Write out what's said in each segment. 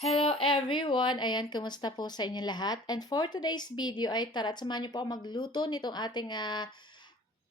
Hello everyone! Ayan, kumusta po sa inyo lahat? And for today's video ay tara at samahan niyo po ako magluto nitong ating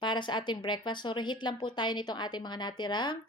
para sa ating breakfast. So reheat lang po tayo nitong ating mga natirang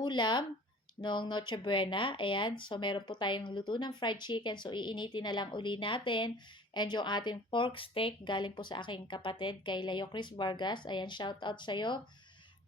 ulam nung Noche Buena. Ayan, so meron po tayong luto ng fried chicken. So iinitin na lang uli natin. And yung ating pork steak galing po sa aking kapatid kay Leo Chris Vargas. Ayan, shout out sa iyo.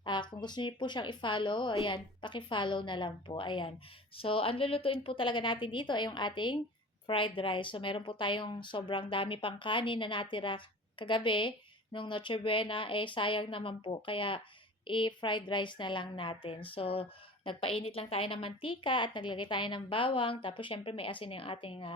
Kung gusto niyo po siyang i-follow, ayan, paki-follow na lang po. Ayan. So, ang lulutuin po talaga natin dito ay yung ating fried rice. So, meron po tayong sobrang dami pang kanin na natira kagabi nung Noche Buena. Sayang naman po. Kaya, i-fried rice na lang natin. So, nagpainit lang tayo ng mantika at naglagay tayo ng bawang. Tapos, syempre, may asin yung ating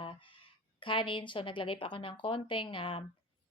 kanin. So, naglagay pa ako ng konting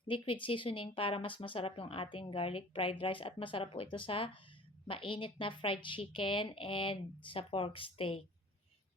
liquid seasoning para mas masarap yung ating garlic fried rice at masarap po ito sa mainit na fried chicken and sa pork steak.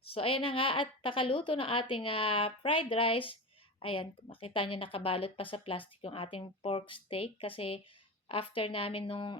So, ayan na nga at nakaluto ng ating fried rice. Ayan, makita nyo nakabalot pa sa plastic yung ating pork steak kasi after namin nung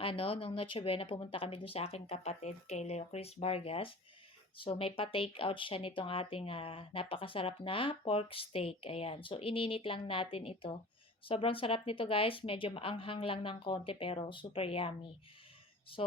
Noche Buena, pumunta kami dun sa aking kapatid kay Leo Chris Vargas. So, may pa-take out siya nitong ating napakasarap na pork steak. Ayan. So, ininit lang natin ito. Sobrang sarap nito guys. Medyo maanghang lang ng konti pero super yummy. So,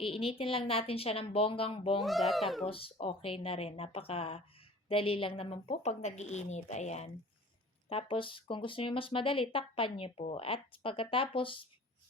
iinitin lang natin siya ng bonggang-bongga tapos okay na rin. Napaka-dali lang naman po pag nag-iinit. Ayan. Tapos, kung gusto niyo mas madali, takpan niyo po. At pagkatapos,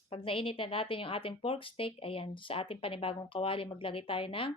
pag nainit na natin yung ating pork steak, ayan, sa ating panibagong kawali, maglagay tayo ng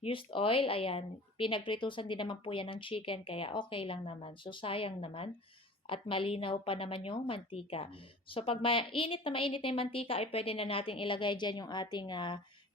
used oil. Ayan, pinagpritusan din naman po yan ng chicken, kaya okay lang naman. So, sayang naman. At malinaw pa naman yung mantika. So, pag mainit na yung mantika, ay pwede na nating ilagay dyan yung ating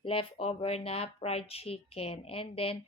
leftover na fried chicken. And then,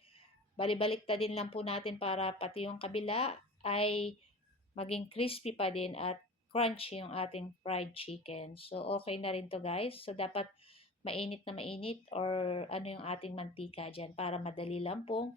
balibalik ta din lang po natin para pati yung kabila ay maging crispy pa din at crunchy yung ating fried chicken. So, okay na rin to guys. So, dapat mainit na mainit or ano yung ating mantika dyan para madali lang pong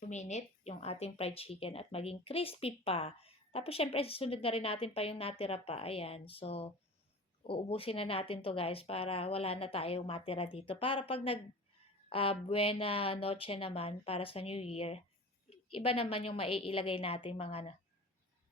uminit yung ating fried chicken at maging crispy pa. Tapos, syempre, susunod na rin natin pa yung natira pa. Ayan. So, uubusin na natin to guys para wala na tayong matira dito. Para pag Buena Noche naman para sa New Year, iba naman yung maiilagay natin mga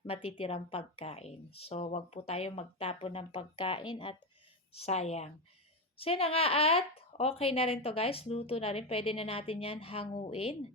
matitirang pagkain. So, wag po tayo magtapon ng pagkain at sayang. So, yun na nga at okay na rin to guys. Luto na rin. Pwede na natin yan hanguin.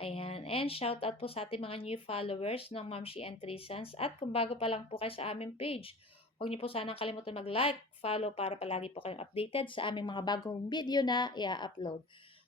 Ayan. And shout out po sa ating mga new followers ng Mamshi and Trisans. At kung bago pa lang po kayo sa aming page, huwag niyo po sanang kalimutan mag-like, follow para palagi po kayong updated sa aming mga bagong video na i-upload.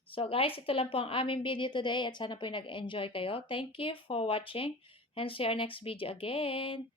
So guys, ito lang po ang aming video today at sana po nag-enjoy kayo. Thank you for watching and see our next video again.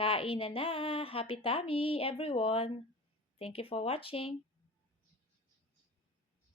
Kain na! Happy tummy, everyone! Thank you for watching.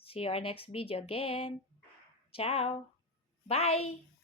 See you our next video again. Ciao! Bye!